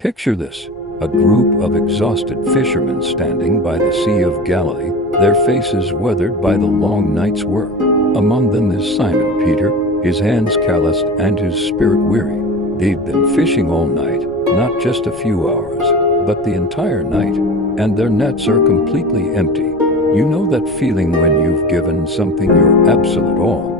Picture this, a group of exhausted fishermen standing by the Sea of Galilee, their faces weathered by the long night's work. Among them is Simon Peter, his hands calloused and his spirit weary. They've been fishing all night, not just a few hours, but the entire night, and their nets are completely empty. You know that feeling when you've given something your absolute all,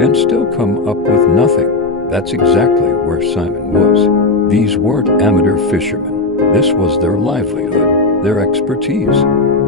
and still come up with nothing? That's exactly where Simon was. These weren't amateur fishermen. This was their livelihood, their expertise.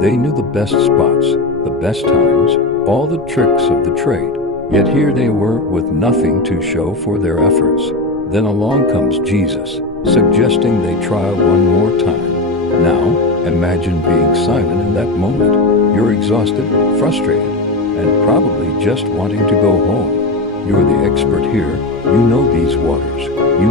They knew the best spots, the best times, all the tricks of the trade. Yet here they were with nothing to show for their efforts. Then along comes Jesus, suggesting they try one more time. Now, imagine being Simon in that moment. You're exhausted, frustrated, and probably just wanting to go home. You're the expert here. You know these waters. You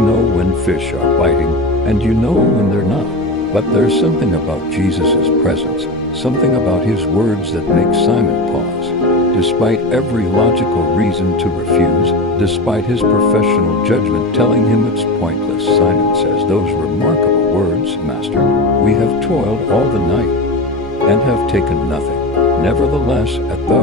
know when fish are biting, and you know when they're not. But there's something about Jesus' presence, something about his words that makes Simon pause. Despite every logical reason to refuse, despite his professional judgment telling him it's pointless, Simon says those remarkable words, "Master, we have toiled all the night and have taken nothing. Nevertheless, at thy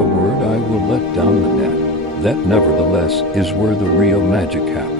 word I will let down the net." That nevertheless is where the real magic happens.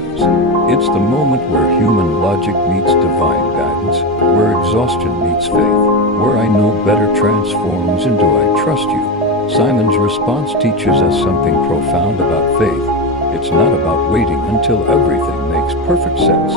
It's the moment where human logic meets divine guidance, where exhaustion meets faith, where I know better transforms into I trust you. Simon's response teaches us something profound about faith. It's not about waiting until everything makes perfect sense.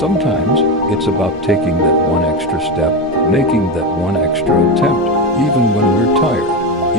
Sometimes it's about taking that one extra step, making that one extra attempt, even when we're tired,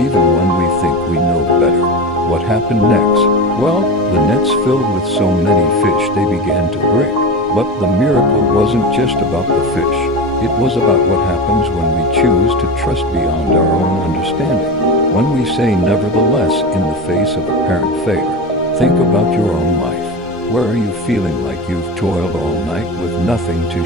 even when we think we know better. What happened next? Well, the nets filled with so many fish they began to break. But the miracle wasn't just about the fish. It was about what happens when we choose to trust beyond our own understanding. When we say nevertheless in the face of apparent failure. Think about your own life. Where are you feeling like you've toiled all night with nothing to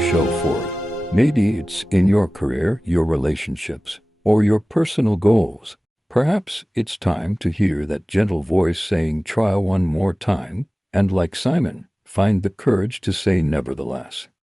show for it? Maybe it's in your career, your relationships, or your personal goals. Perhaps it's time to hear that gentle voice saying try one more time, and like Simon, find the courage to say nevertheless.